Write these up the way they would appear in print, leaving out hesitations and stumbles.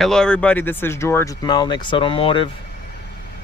Hello everybody, this is George with Melnick's Automotive.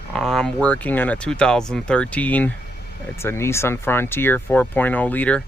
I'm working on a 2013, it's a Nissan Frontier 4.0 liter.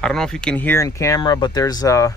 I don't know if you can hear in camera, but there's a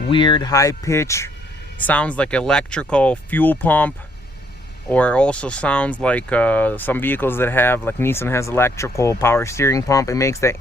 weird high pitch, sounds like electrical fuel pump, or also sounds like some vehicles that have, like Nissan has electrical power steering pump. It makes that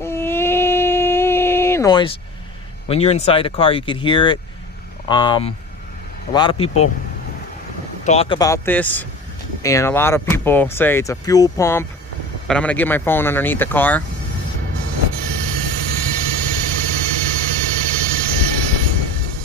noise. When you're inside the car, you could hear it. A lot of people talk about this, and a lot of people say it's a fuel pump, but I'm gonna get my phone underneath the car.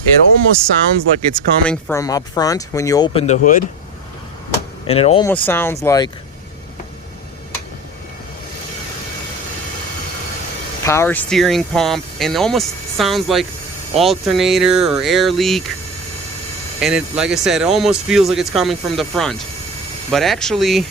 It almost sounds like it's coming from up front when you open the hood, and it almost sounds like power steering pump, and it almost sounds like alternator or air leak. And it, like I said, it almost feels like it's coming from the front. But actually,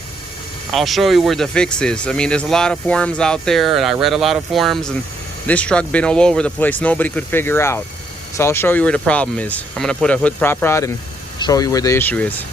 I'll show you where the fix is. I mean, there's a lot of forums out there, and I read a lot of forums, and this truck been all over the place. Nobody could figure out. So I'll show you where the problem is. I'm gonna put a hood prop rod and show you where the issue is.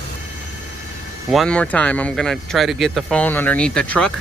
One more time, I'm gonna try to get the phone underneath the truck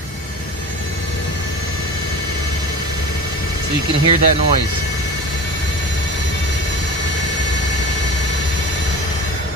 so you can hear that noise.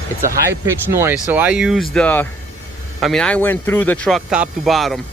It's a high-pitched noise. So I used, I went through the truck top to bottom,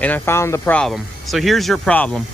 and I found the problem. So here's your problem.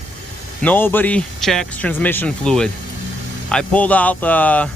Nobody checks transmission fluid. I pulled out the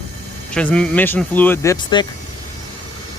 transmission fluid dipstick.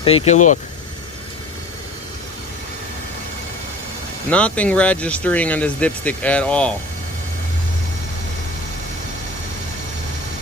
Take a look. Nothing registering on this dipstick at all.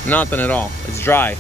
Nothing at all. It's dry.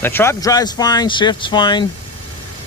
The truck drives fine, shifts fine,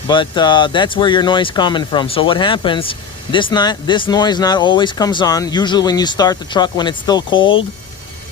but that's where your noise coming from. So what happens, this noise not always comes on. Usually when you start the truck when it's still cold,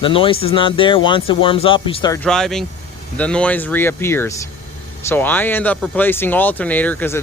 the noise is not there. Once it warms up, you start driving, the noise reappears. So I end up replacing alternator because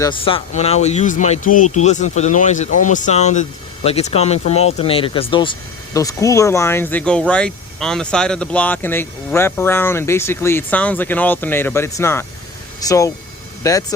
when I would use my tool to listen for the noise, it almost sounded like it's coming from alternator, because those cooler lines, they go right on the side of the block and they wrap around, and basically it sounds like an alternator, but it's not. So that's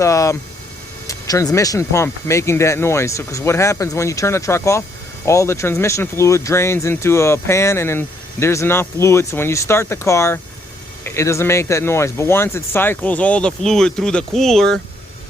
transmission pump making that noise. So because what happens when you turn the truck off, all the transmission fluid drains into a pan, and then there's enough fluid, so when you start the car it doesn't make that noise. But once it cycles all the fluid through the cooler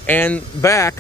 and back,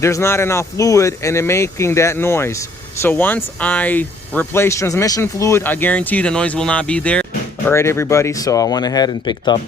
there's not enough fluid, and it's making that noise. So once I replace transmission fluid, I guarantee the noise will not be there. All right, everybody, so I went ahead and picked up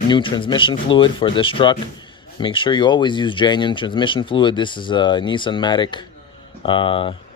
new transmission fluid for this truck. Make sure you always use genuine transmission fluid. This is a Nissan Matic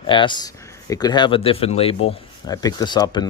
S. It could have a different label. I picked this up at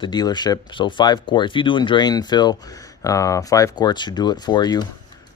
the dealership. So 5 quarts. If you're doing drain and fill, 5 quarts should do it for you.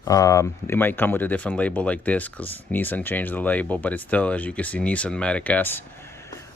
It might come with a different label like this because Nissan changed the label, but it's still, as you can see, Nissan Matic S.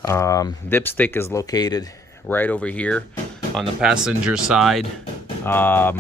Dipstick is located right over here on the passenger side. It's on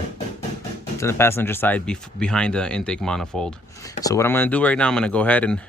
the passenger side behind the intake manifold. So what I'm going to do right now, I'm going to go ahead and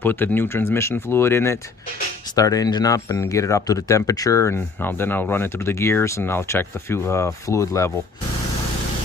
put the new transmission fluid in it, start the engine up and get it up to the temperature, and then I'll run it through the gears and I'll check the fluid level.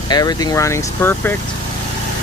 Everything running's perfect.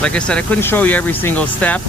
Like I said, I couldn't show you every single step,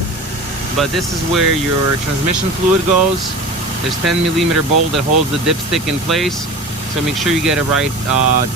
but this is where your transmission fluid goes. There's 10mm bolt that holds the dipstick in place, so make sure you get it right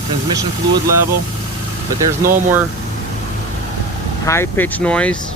transmission fluid level. But there's no more high-pitched noise.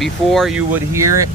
Before you would hear it.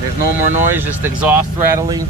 There's no more noise, just exhaust rattling.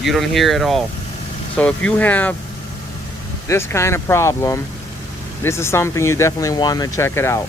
You don't hear it at all. So if you have this kind of problem, this is something you definitely want to check it out.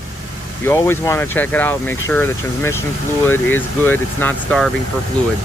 You always want to check it out, make sure the transmission fluid is good, it's not starving for fluid.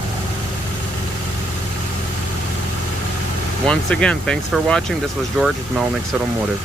Once again, thanks for watching. This was George with Melnick's Automotive.